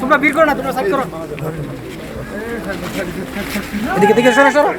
তোমরা বীর করো না, তোমরা সাইড করো। এদিকে দিকে সরো সরো।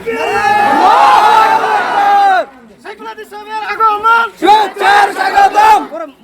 শুভেচ্ছার স্বাগতম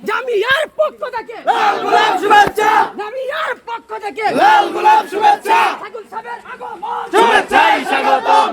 জামিয়ার পক্ষ থেকে, লাল গোলাপ শুভেচ্ছা জামিয়ার পক্ষ থেকে, লাল গোলাপ শুভেচ্ছা ঠাকুর সাহেবের আগমন শুভেচ্ছায় স্বাগতম।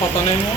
কথা নেই না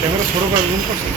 ক্যামেরা ছোট করে জুম করছে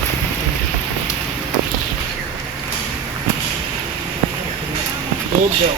দৌড় দাও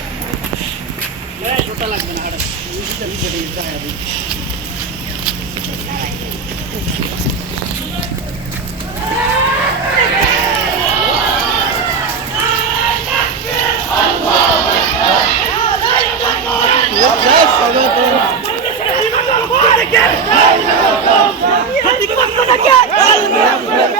ছোটা লাগবে না হাড়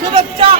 শুভেচ্ছা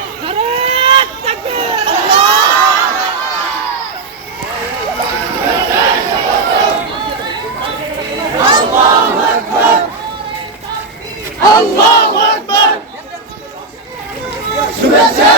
আল্লাহু আকবার শুভেচ্ছা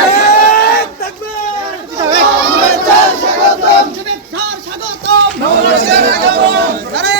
শুভেচ্ছার স্বাগতম শুভেচ্ছার স্বাগতম নমস্কার আগমন নারে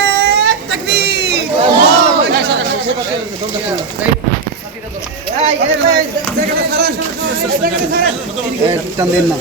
তাকবীর টান দেন না,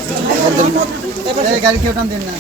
গাড়ি কেউ টান দেন না।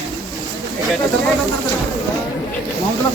মোহাম্মদুল্লাহ